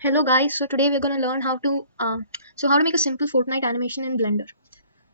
Hello guys, so today we're going to learn how to make a simple Fortnite animation in Blender.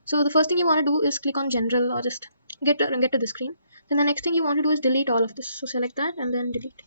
So the first thing you want to do is click on general or just get to the screen. Then the next thing you want to do is delete all of this. So select that and then delete.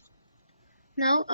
Now,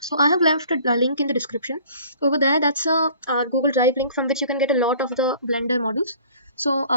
so I have left a link in the description. Over there, that's a Google Drive link from which you can get a lot of the Blender models. So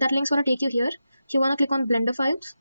that link's going to take you here. You want to click on Blender files,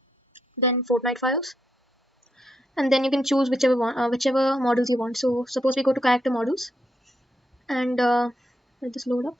then Fortnite files, and then you can choose whichever models you want. So suppose we go to character models and let this load up.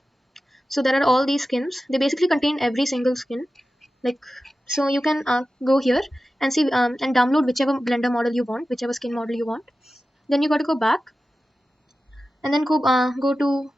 So there are all these skins. They basically contain every single skin. Like, so you can go here and see and download whichever Blender model you want, whichever skin model you want. Then you got to go back and then go to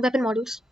weapon models.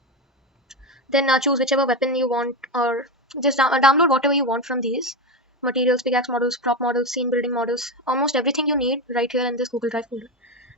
Then choose whichever weapon you want, or just download whatever you want from these materials, pickaxe models, prop models, scene building models, almost everything you need right here in this Google Drive folder.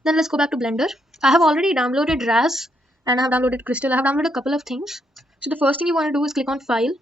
Then let's go back to Blender. I have already downloaded Raz and I have downloaded Crystal. I have downloaded a couple of things. So the first thing you want to do is click on File,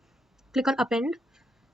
click on Append,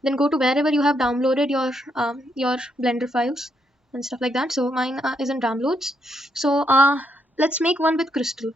then go to wherever you have downloaded your Blender files and stuff like that. So mine is in downloads. So let's make one with Crystal.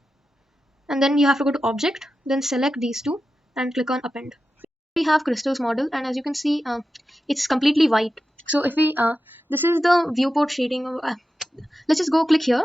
And then you have to go to Object, then select these two and click on Append. We have Crystal's model, and as you can see, it's completely white. So if we this is the viewport shading. Let's just go click here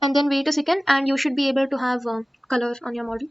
and then wait a second and you should be able to have color on your model.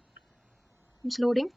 It's loading.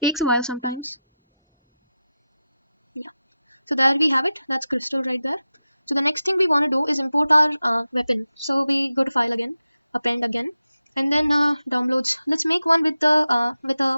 Takes a while sometimes. Yeah. So there we have it. That's Crystal right there. So the next thing we want to do is import our weapon. So we go to file again, append again, and then downloads. Let's make one with a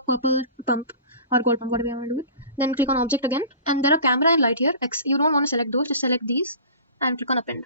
copper pump or gold pump, whatever you want to do it. Then click on object again, and there are camera and light here. You don't want to select those, just select these and click on append.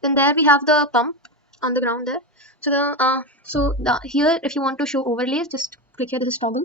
Then there we have the pump on the ground there. So here, if you want to show overlays, just click here. This is toggle,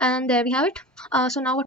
and there we have it. So now what?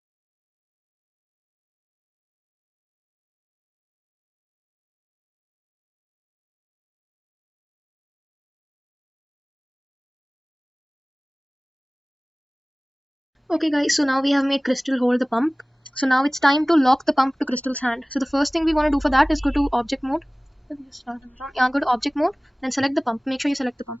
Okay, guys. So now we have made Crystal hold the pump. So now it's time to lock the pump to Crystal's hand. So the first thing we want to do for that is go to object mode. Let me just start it around. Yeah, go to object mode, then select the pump. Make sure you select the pump.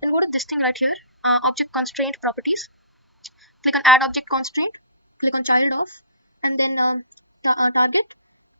Then go to this thing right here, object constraint properties. Click on add object constraint. Click on child off, and then target.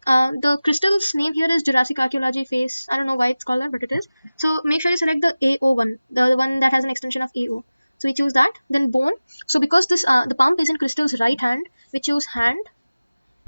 The crystal's name here is Jurassic Archaeology Phase. I don't know why it's called that, but it is. So make sure you select the AO one, the one that has an extension of AO. So we choose that. Then bone. So because this the pump is in crystal's right hand, we choose hand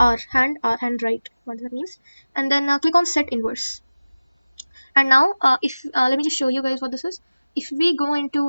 or hand right, what that means. And then click on set inverse. And now, if let me just show you guys what this is. If we go into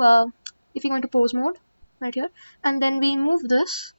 pose mode right here, and then we move this,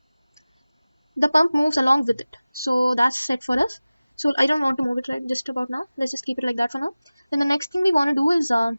the pump moves along with it. So that's set for us. So I don't want to move it right just about now. Let's just keep it like that for now. Then the next thing we want to do is so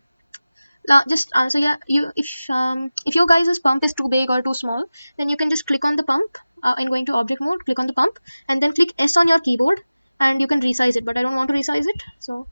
yeah, if your guys' pump is too big or too small, then you can just click on the pump and go into object mode, click on the pump, and then click S on your keyboard, and you can resize it. But I don't want to resize it. So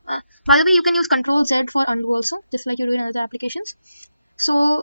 by the way, you can use Control Z for undo also, just like you do in other applications. So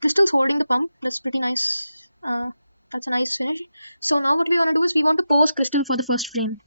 Crystal's holding the pump. That's pretty nice. That's a nice finish. So now what we want to do is we want to pause Crystal for the first frame.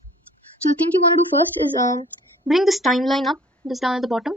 So the thing you want to do first is bring this timeline up, this down at the bottom,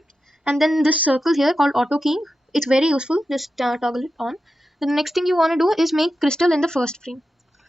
and then this circle here called auto keying. It's very useful. Just toggle it on. The next thing you want to do is make Crystal in the first frame.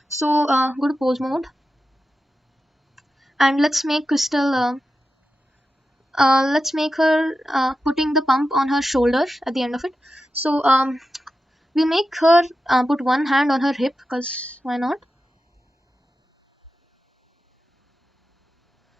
So go to pose mode, and let's make Crystal. Let's make her putting the pump on her shoulder at the end of it. So we'll make her put one hand on her hip, because why not?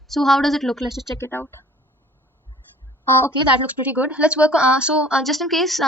So how does it look? Let's just check it out. Okay, that looks pretty good. Let's work. Just in case,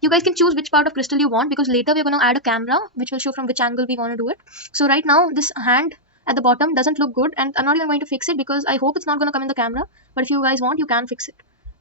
you guys can choose which part of crystal you want, because later we're going to add a camera which will show from which angle we want to do it. So right now this hand at the bottom doesn't look good, and I'm not even going to fix it because I hope it's not going to come in the camera. But if you guys want, you can fix it.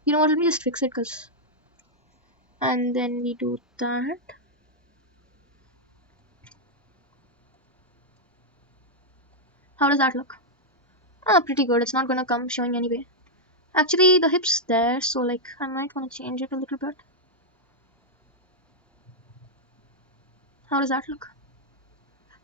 You know what? Let me just fix it, and then we do that. How does that look? Pretty good. It's not going to come showing anyway. Actually, the hip's there, so like I might want to change it a little bit. How does that look?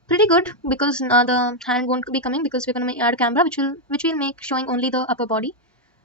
Pretty good, because the hand won't be coming because we're going to add a camera which will make showing only the upper body.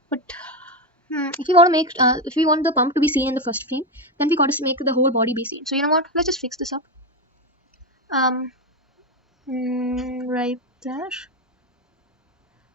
But if we want the pump to be seen in the first frame, then we got to make the whole body be seen. So you know what? Let's just fix this up. Right there,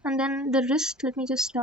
and then the wrist. Let me just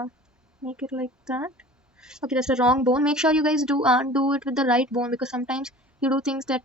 make it like that. Okay, that's the wrong bone. Make sure you guys do it with the right bone, because sometimes you do things that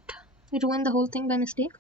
you ruin the whole thing by mistake.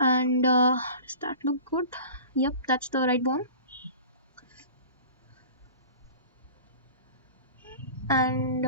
And does that look good? Yep, that's the right bone. And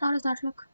how does that look?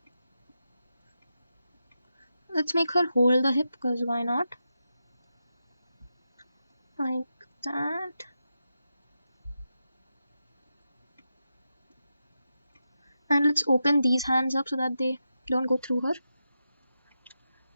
Let's make her hold the hip, because why not? Like that. And let's open these hands up so that they don't go through her.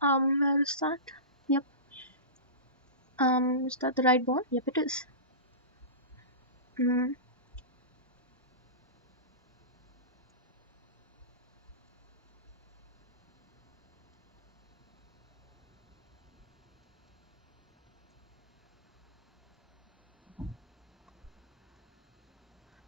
Where is that? Yep. Is that the right bone? Yep, it is.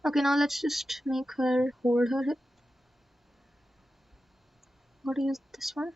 Okay, now let's just make her hold her hip. Got to use this one.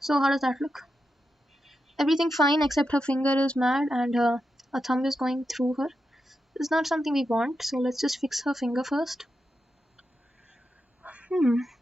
So how does that look? Everything fine except her finger is mad and her thumb is going through her. It's not something we want, so let's just fix her finger first.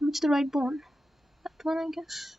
Which the right bone? That one, I guess.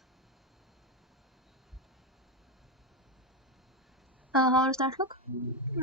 How does that look?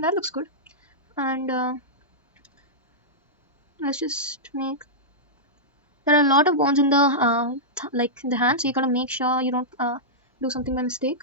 That looks good. And let's just make. There are a lot of bones in the like in the hand, so you gotta make sure you don't do something by mistake.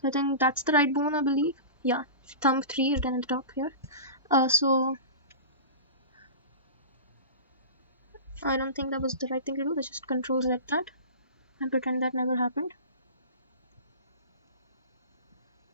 So I think that's the right bone, I believe. Yeah, thumb 3 written at the top here. So I don't think that was the right thing to do. Let's just Control Z that and pretend that never happened.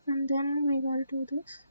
And then we gotta do this.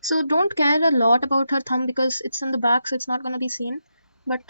So don't care a lot about her thumb because it's in the back, so it's not gonna be seen. But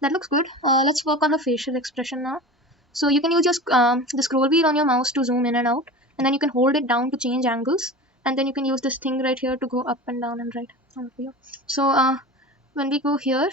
that looks good. Let's work on her facial expression now. So you can use your the scroll wheel on your mouse to zoom in and out, and then you can hold it down to change angles, and then you can use this thing right here to go up and down and right over here. So when we go here,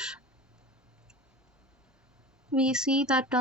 we see that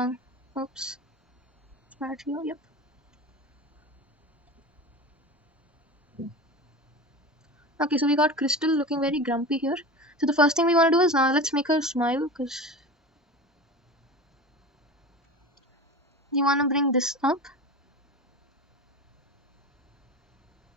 oops, right here, yep. Okay, so we got Crystal looking very grumpy here. So the first thing we want to do is let's make her smile, because you want to bring this up.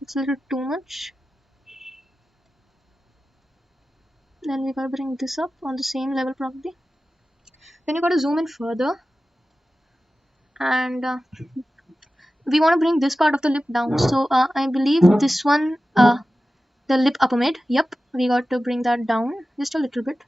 It's a little too much. Then we gotta bring this up on the same level probably. Then you gotta zoom in further, and we want to bring this part of the lip down. So I believe this one, the lip upper mid. Yep, we got to bring that down just a little bit.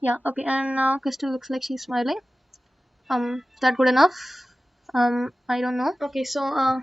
Yeah, okay, and now Crystal looks like she's smiling. Is that good enough? I don't know. Okay, so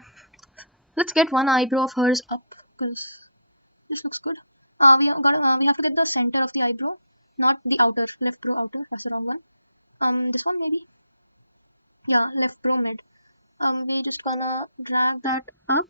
let's get one eyebrow of hers up, because this looks good. We have to get the center of the eyebrow, not the outer left brow outer. That's the wrong one. This one maybe. Yeah, left brow mid. We just gonna drag that up.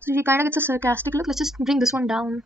So she kind of gets a sarcastic look. Let's just bring this one down.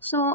So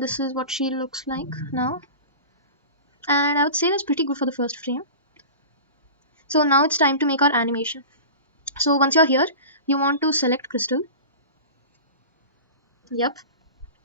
this is what she looks like now, and I would say that's pretty good for the first frame. So now it's time to make our animation. So once you're here, you want to select Crystal. Yep.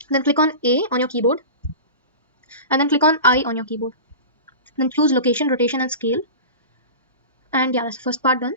Then click on A on your keyboard, and then click on I on your keyboard. Then choose location, rotation, and scale. And yeah, that's the first part done.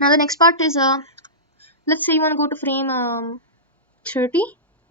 Now the next part is let's say you want to go to frame 30.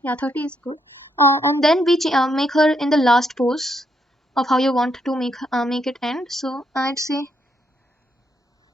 Yeah, 30 is good. And then we make her in the last pose of how you want to make it end. So I'd say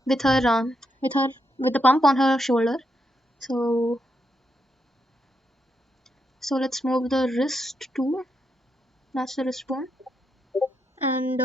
with her with the pump on her shoulder. So let's move the wrist too. That's the wrist bone. And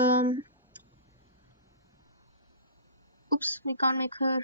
oops, we can't make her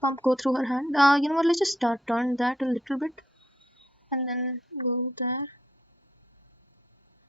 pump go through her hand. You know what? Let's just turn that a little bit, and then go there.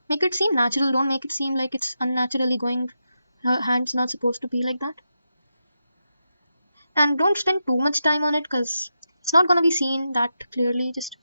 Make it seem natural. Don't make it seem like it's unnaturally going. Her hand's not supposed to be like that. And don't spend too much time on it, because it's not gonna be seen that clearly. Just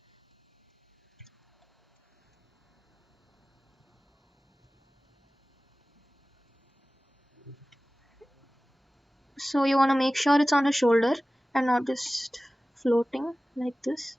so you want to make sure it's on her shoulder and not just floating like this.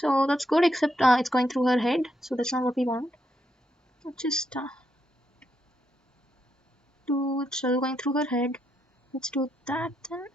So that's good, except it's going through her head, so that's not what we want. Let's just do it still going through her head. Let's do that then.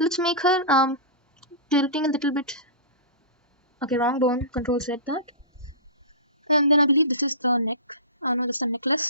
Let's make her tilting a little bit. Okay, wrong bone. Control Z that. And then I believe this is the neck. Oh no, that's the necklace.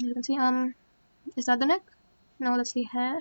You can see is that the neck? No, that's the hair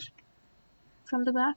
from the back.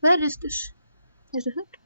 Where is this? Is this it?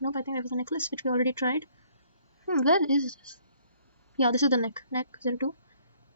Nope, I think that was a necklace which we already tried. Where is this? Yeah, this is the neck. Neck 02.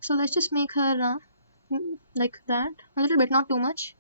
So let's just make her like that. A little bit, not too much.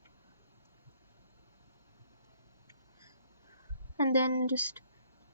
And then just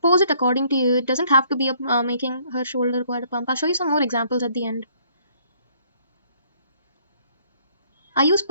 pose it according to you. It doesn't have to be making her shoulder go at a pump. I'll show you some more examples at the end. I use the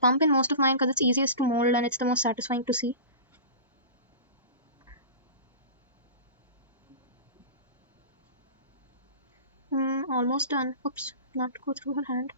pump in most of mine because it's easiest to mold and it's the most satisfying to see. Almost done. Oops, not go through her hand.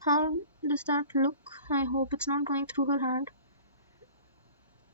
How does that look? I hope it's not going through her hand.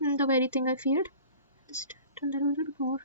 The very thing I feared. Just turn that a little more.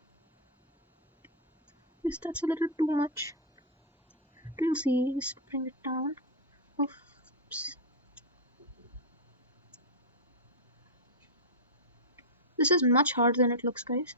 Yes, that's a little too much. Do you see? Just bring it down. Oops. This is much harder than it looks, guys.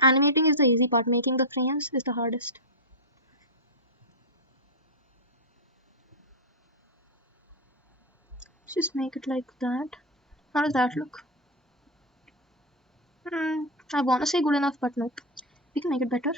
Animating is the easy part. Making the frames is the hardest. Let's just make it like that. How does that look? I want to say good enough, but nope. We can make it better.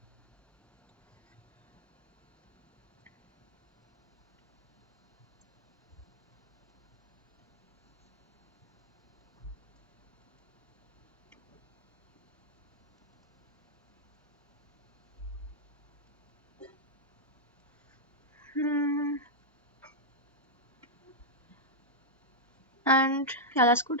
And yeah, that's good.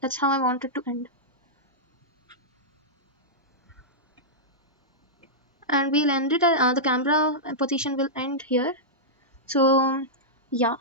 That's how I want it to end. And we'll end it at the camera position will end here. So yeah,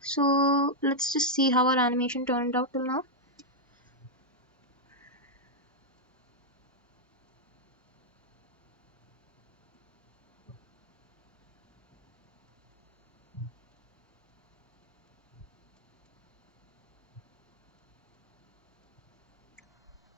so let's just see how our animation turned out till now.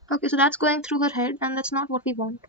Okay, so that's going through her head, and that's not what we want.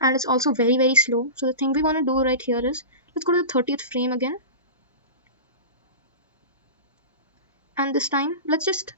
And it's also very, very slow. So the thing we want to do right here is, let's go to the 30th frame again. And this time, let's just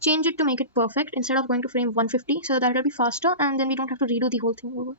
change it to make it perfect instead of going to frame 150, so that will be faster, and then we don't have to redo the whole thing over.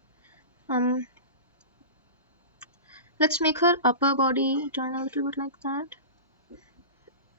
Let's make her upper body turn a little bit like that,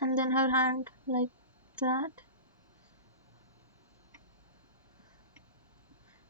and then her hand like that.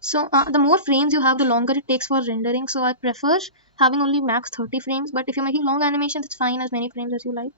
So the more frames you have, the longer it takes for rendering. So I prefer having only max 30 frames, but if you're making long animations, it's fine as many frames as you like.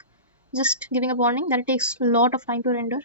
Just giving a warning that it takes a lot of time to render.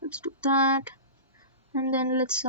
Let's do that, and then let's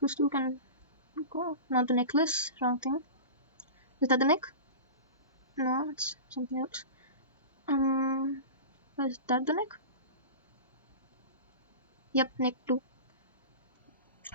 first you can go. Not the necklace, wrong thing. Is that the neck? No, it's something else. Is that the neck? Yep, neck too.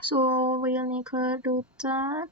So we'll make her do that,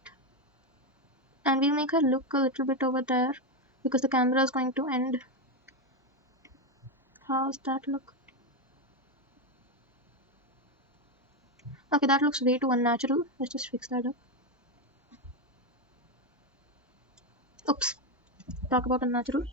and we'll make her look a little bit over there because the camera is going to end. How's that look? Okay, that looks way too unnatural. Let's just fix that up. Oops. Talk about unnatural.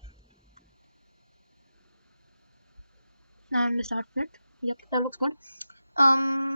And this outfit. Yep, that looks good.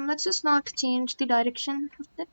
Let's just not change the direction of it.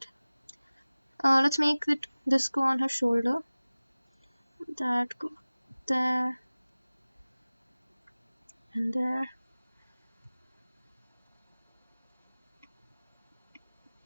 Let's make it this go on her shoulder. That go there and there.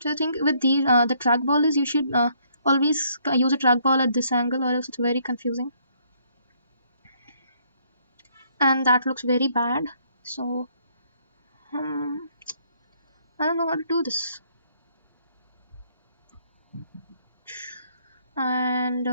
So I think with the trackball is you should always use a trackball at this angle, or else it's very confusing. And that looks very bad. So I don't know how to do this. And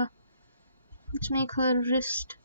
let's make her wrist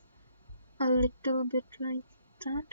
a little bit like that.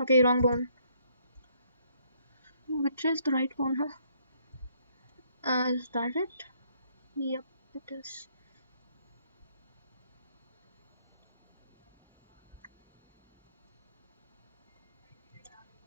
Okay, wrong bone. Which is the right bone, huh? Is that it? Yep, it is.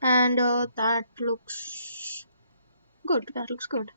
And that looks good. That looks good.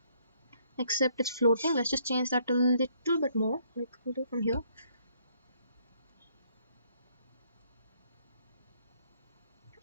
Except it's floating. Let's just change that a little bit more. Like we'll do from here.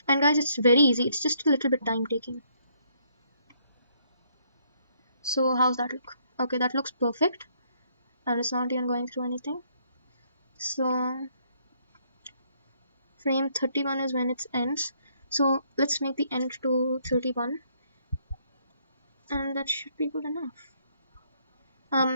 And guys, it's very easy. It's just a little bit time taking. So how's that look? Okay, that looks perfect. And it's not even going through anything. So frame 31 is when it ends. So let's make the end to 31. And that should be good enough.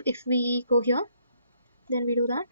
If we go here, then we do that.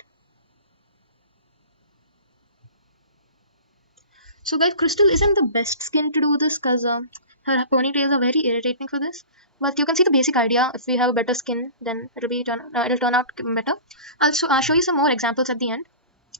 So guys, Crystal isn't the best skin to do this because her ponytails are very irritating for this. But you can see the basic idea. If we have a better skin, then it'll turn out better. I'll show you some more examples at the end.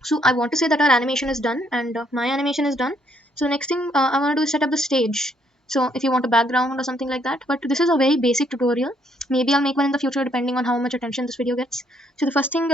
So I want to say that our animation is done, and my animation is done. So next thing I want to do is set up the stage. So if you want a background or something like that, but this is a very basic tutorial. Maybe I'll make one in the future depending on how much attention this video gets. So the first thing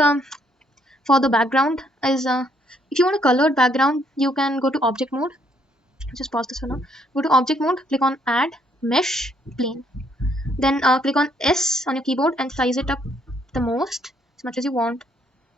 for the background is if you want a colored background, you can go to object mode. Just pause this for now. Go to object mode, click on add mesh plane, then click on S on your keyboard and size it up the most as much as you want,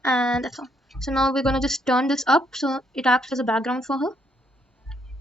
and that's all. So now we're gonna just turn this up so it acts as a background for her,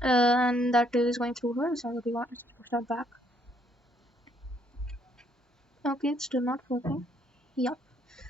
and that is going through her. So we want to push that back. Okay, it's still not working. Yeah.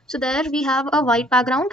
So there we have a white background.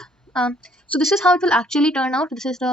So this is how it will actually turn out. This is the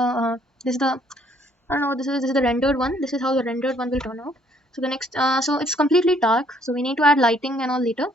I don't know. This is the rendered one. This is how the rendered one will turn out. So the next, so it's completely dark. So we need to add lighting and all later.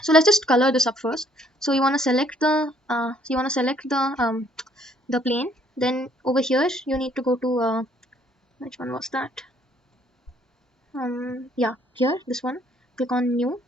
So let's just color this up first. So you want to select the plane. Then over here you need to go to which one was that? Yeah, here, this one. Click on new,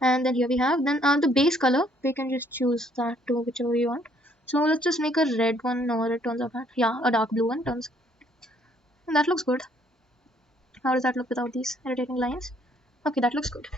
and then here we have then the base color. We can just choose that to whichever you want. So let's just make a red one. No, it turns out bad. Yeah, a dark blue one turns. And that looks good. How does that look without these irritating lines? Okay, that looks good.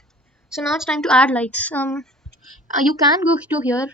So now it's time to add lights. You can go to here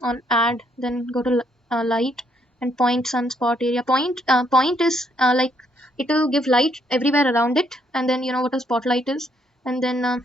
on add, then go to light and point sunspot area. Point is like it will give light everywhere around it, and then you know what a spotlight is, and then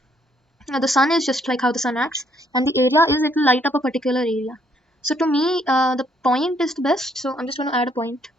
the sun is just like how the sun acts, and the area is it will light up a particular area. So to me, the point is the best. So I'm just going to add a point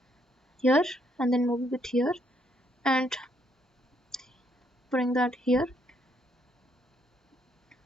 here, and then move it here, and bring that here.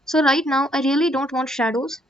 So right now I really don't want shadows.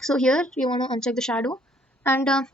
So here you want to uncheck the shadow, and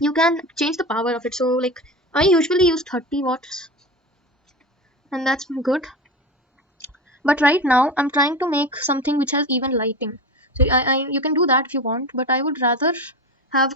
you can change the power of it. So like I usually use 30 watts, and that's good. But right now I'm trying to make something which has even lighting. So you can do that if you want, but I would rather have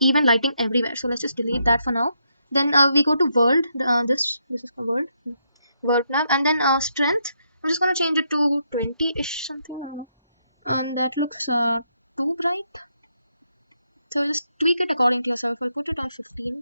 even lighting everywhere. So let's just delete that for now. Then we go to world. This is for world nav, and then strength. I'm just gonna change it to 20-ish something. And that looks too bright. So let's tweak it according to yourself. I'll go to dash 15,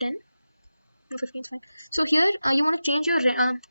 10, no 15. So here you want to change your,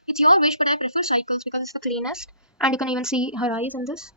it's your wish, but I prefer cycles because it's the cleanest. And you can even see her eyes in this.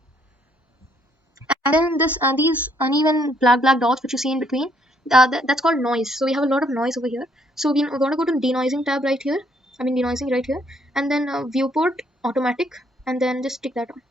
And then this these uneven black dots which you see in between, that's called noise. So we have a lot of noise over here. So we're going to go to denoising tab right here. I mean denoising right here. And then viewport automatic. And then just stick that on.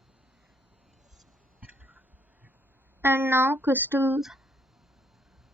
And now crystal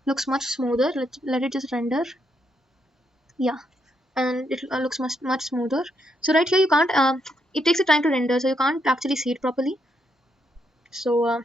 looks much smoother. Let it just render. Yeah, and it looks much smoother. So right here you can't it takes a time to render, so you can't actually see it properly. So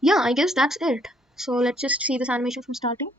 yeah, I guess that's it. So let's just see this animation from starting.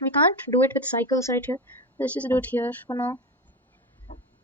We can't do it with cycles right here. Let's just do it here for now.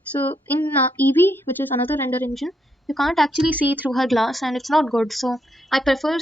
So in Eevee, which is another render engine, you can't actually see through her glass, and it's not good. So I prefer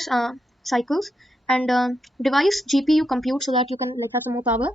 cycles, and device GPU compute so that you can like have some more power,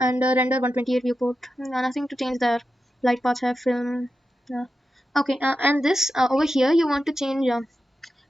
and render 128 viewport. Nothing to change there. Light paths have film. Okay, and this over here you want to change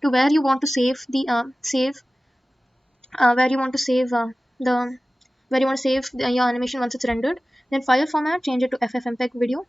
to where you want to save the where you want to save the where you want to save your animation once it's rendered. Then file format, change it to FFmpeg video.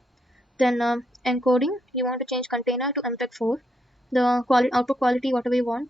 Then encoding, you want to change container to MPEG-4. The output quality, whatever you want.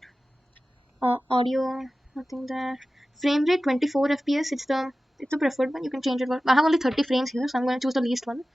Audio, nothing there. Frame rate 24 FPS. It's the preferred one. You can change it. I have only 30 frames here, so I'm going to choose the least one.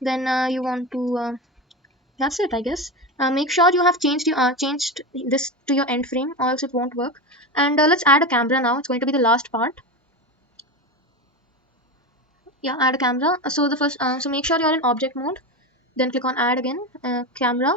Then you want to. That's it, I guess. Make sure you have changed this to your end frame, or else it won't work. And let's add a camera now. It's going to be the last part. Yeah, add a camera. So the first, so make sure you're in object mode. Then click on add again, camera,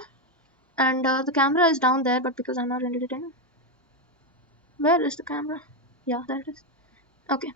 and the camera is down there, but because I'm not rendered it in, where is the camera? Yeah, there it is. Okay,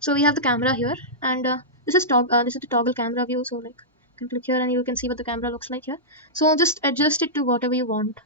so we have the camera here, and this is the toggle camera view. So like you can click here and you can see what the camera looks like here. So just adjust it to whatever you want.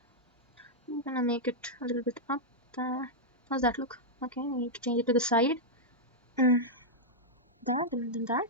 I'm gonna make it a little bit up there. How's that look? Okay, we need to change it to the side. Mm, that and then that.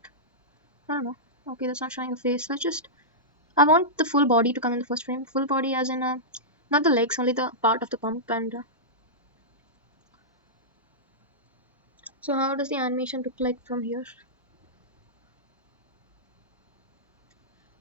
I don't know. Okay, that's not showing a face. Let's just. I want the full body to come in the first frame. Full body as in not the legs, only the part of the pump. And so how does the animation look like from here?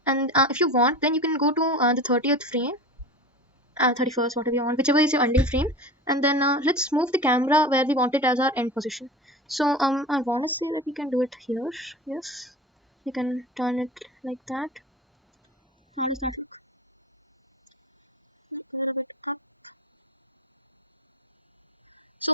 And if you want, then you can go to the 30th frame, 31st, whatever you want, whichever is your ending frame. And then let's move the camera where we want it as our end position. So I want to say that we can do it here. Yes, you can turn it like that. So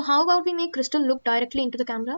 how about we make crystal look directly into the camera?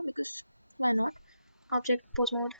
Object pose mode,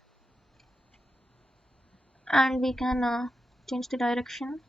and we can change the direction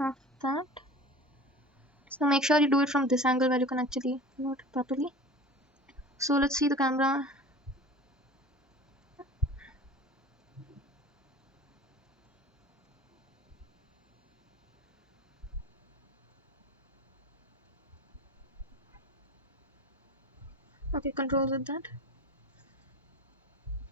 of that. So make sure you do it from this angle where you can actually do it properly. So let's see the camera. Okay, control with that.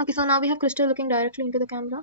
Okay, so now we have Crystal looking directly into the camera.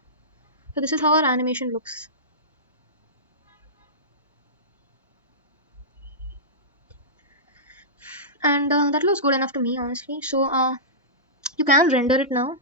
So this is how our animation looks. And that looks good enough to me, honestly. So you can render it now.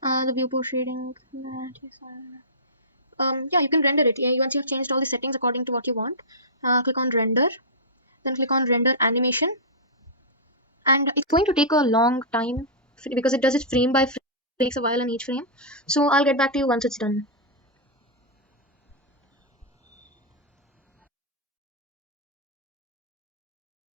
The viewport shading. Yeah, you can render it. Yeah, once you have changed all the settings according to what you want, click on render. Then click on render animation. And it's going to take a long time because it does it frame by frame. It takes a while in each frame. So I'll get back to you once it's done.